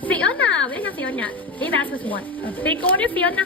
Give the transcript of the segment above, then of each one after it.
Fiona, với Fiona. He asked us one. Thì cô đi Fiona.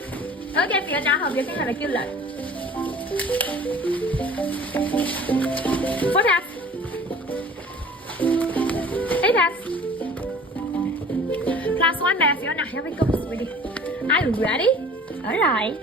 Ok, Fiona học việc cái là kêu lại. What else? Eight else. Class one back, Fiona. Here we go, sweetie. Are you ready? Alright.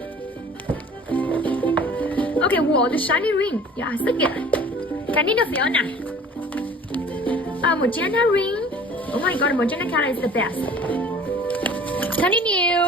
Okay, whoa, the shiny ring. Yeah, second. Continue, Fiona. Magenta ring. Oh my god, magenta color is the best. Continue.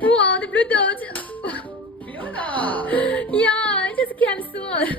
Wow, the blue dot. Fiona! Yeah, it just came soon.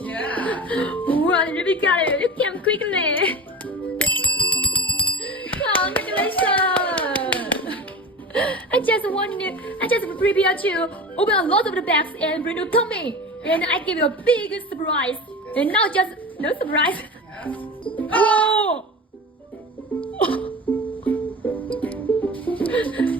Yeah! Wow, the ruby color, it came quickly. Congratulations! I just prepared to open a lot of the bags and bring to Tommy. And I give you a big surprise. And now just, no surprise. Whoa!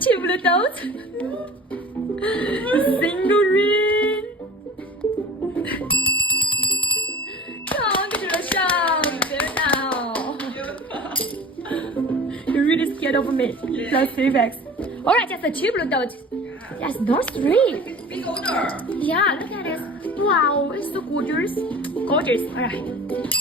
Two blue dots. Single ring. Congratulations! There now. You're really scared of me. Yeah. Plus 3 bags. Alright, just the 2 blue dots. Yes, not 3. It's big order! Yeah, look at this. Wow, it's so gorgeous. Gorgeous. Alright.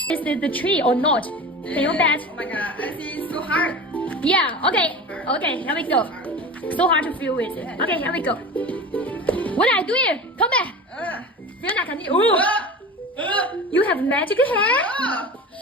Is it the tree or not? Can you bet? Oh my god, I see it's so hard! Yeah, okay. Okay, here we go. So hard to feel with. Okay, here we go. What are you doing? Come back. Fiona, can you? Ooh, you have magic hair?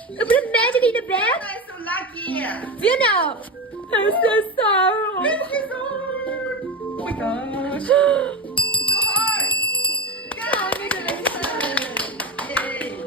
You put magic in the bag? I'm so lucky! Fiona, I'm so sorry. Oh my gosh! So hard! Yay!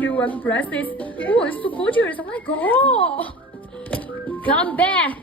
You want bracelets? Oh, it's so gorgeous. Oh my god. Come back.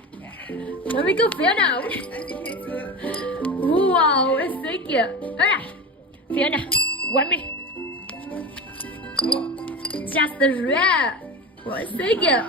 Here we go, Fiona. I think it's good. Wow, it's so cute. Alright, Fiona, one minute. Just the red. Wow, it's so cute.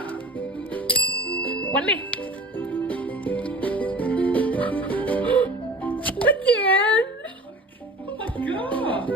1 minute. Again. Oh my god!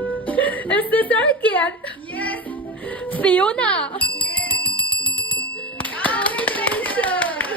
It's the third again. Yes! Fiona. Congratulations!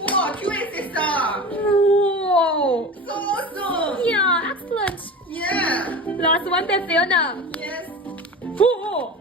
Wow, two SSR! Whoa. So awesome! Yeah, excellent. Yeah! Last one by Fiona. Yes! Whoa.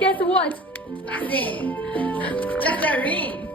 Guess what? Nothing! Just a ring!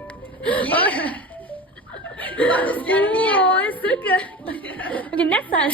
Yeah! You want to scare me? Oh, it's so good. Okay, next time.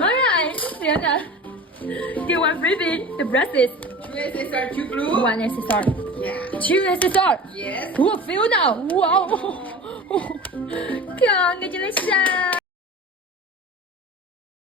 Alright, Fiona. Get one freebie, the bracelets. Two SSR, two blue? One SSR. Yeah! 2 SSR. Yes! Cool, Fiona. Wow. Congratulations.